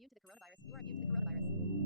immune to the coronavirus. You are immune to the coronavirus. My white blood cells increase faster than the speed of light. Your white blood cells increase faster than the speed of light. My immune system is growing stronger. Your immune system is growing stronger. My immune system fights off infections quickly. Your immune system fights off infections quickly. I am immune to the coronavirus. You are immune to the coronavirus. My white blood cells increase faster than the speed of light. Your white blood cells increase faster than the speed of light. My immune system is growing stronger. Your immune system is growing stronger. My immune system fights off infections quickly. Your immune system fights off infections quickly. I am immune to the coronavirus. You are immune to the coronavirus. My white blood cells increase faster than the speed of light. Your white blood cells increase faster than the speed of light. My immune system is growing stronger. Your immune system is growing stronger. My immune system fights off infections quickly. Your immune system fights off infections quickly. I am immune to the coronavirus. You are immune to the coronavirus. My white blood cells increase faster than the speed of light. Your white blood cells increase faster than the speed of light. My immune system is growing stronger. Your immune system is growing stronger. My immune system fights off infections quickly. Your immune system fights off infections quickly. I am immune to the coronavirus. You are immune to the coronavirus. My white blood cells increase faster than the speed of light. Your white blood cells increase faster than the speed of light. My immune system is growing stronger. Your immune system is growing stronger. My immune system fights off infections quickly. Your immune system fights off infections quickly. I am immune to the coronavirus. You are immune to the coronavirus. My white blood cells increase faster than the speed of light. Your white blood cells increase faster than the speed of light. My immune system is growing stronger. Your immune system is growing stronger. My immune system fights off infections quickly. Your immune system fights off infections quickly. I am immune to the coronavirus. You are immune to the coronavirus. My white blood cells increase faster than the speed of light. Your white blood cells increase faster than the speed of light. My immune system is growing stronger. Your immune system is growing stronger. My immune system fights off infections quickly. Your immune system fights off infections quickly. I am immune to the coronavirus. You are immune to the coronavirus. My white blood cells increase faster than the speed of light. Your white blood cells increase faster than the speed of light. My immune system is growing stronger. Your immune system is growing stronger. My immune system fights off infections quickly. Your immune system fights off infections quickly. I am immune to the coronavirus. You are immune to the coronavirus. My white blood cells increase faster than the speed of light. Your white blood cells increase faster than the speed of light. My immune system is growing stronger. Your immune system is growing stronger. My immune system fights off infections quickly. Your immune system fights off infections quickly. I am immune to the coronavirus. You are immune to the coronavirus. My white blood cells increase faster than the speed of light. Your white blood cells increase faster than the speed of light. My immune system is growing stronger. Your immune system is growing stronger. My immune system fights off infections quickly. Your immune system fights off infections quickly. I am immune to the coronavirus. You are immune to the coronavirus. My white blood cells increase faster than the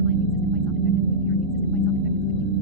speed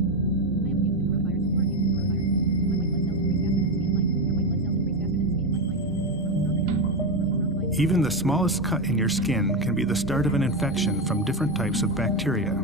of light. Your white blood cells increase faster than the speed of light. My immune system is growing stronger. Your immune system is growing stronger. My Even the smallest cut in your skin can be the start of an infection from different types of bacteria.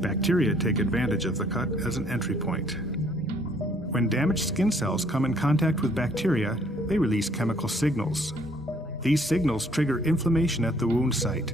Bacteria take advantage of the cut as an entry point. When damaged skin cells come in contact with bacteria, they release chemical signals. These signals trigger inflammation at the wound site.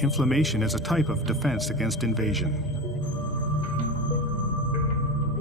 Inflammation is a type of defense against invasion.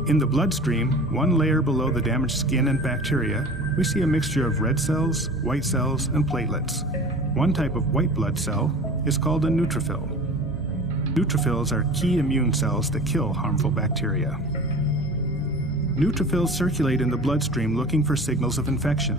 In the bloodstream, one layer below the damaged skin and bacteria, we see a mixture of red cells, white cells, and platelets. One type of white blood cell is called a neutrophil. Neutrophils are key immune cells that kill harmful bacteria. Neutrophils circulate in the bloodstream looking for signals of infection.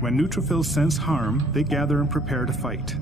When neutrophils sense harm, they gather and prepare to fight.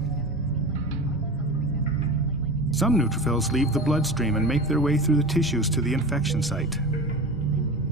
Some neutrophils leave the bloodstream and make their way through the tissues to the infection site.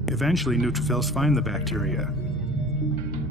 Eventually, neutrophils find the bacteria.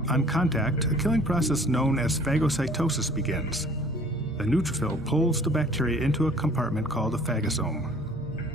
On contact, a killing process known as phagocytosis begins. The neutrophil pulls the bacteria into a compartment called a phagosome.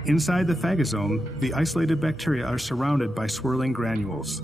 Inside the phagosome, the isolated bacteria are surrounded by swirling granules.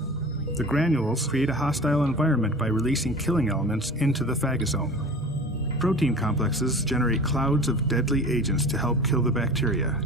The granules create a hostile environment by releasing killing elements into the phagosome. Protein complexes generate clouds of deadly agents to help kill the bacteria.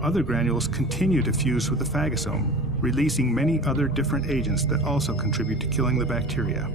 Other granules continue to fuse with the phagosome, releasing many other different agents that also contribute to killing the bacteria.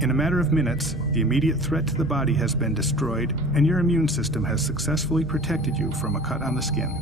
In a matter of minutes, the immediate threat to the body has been destroyed, and your immune system has successfully protected you from a cut on the skin.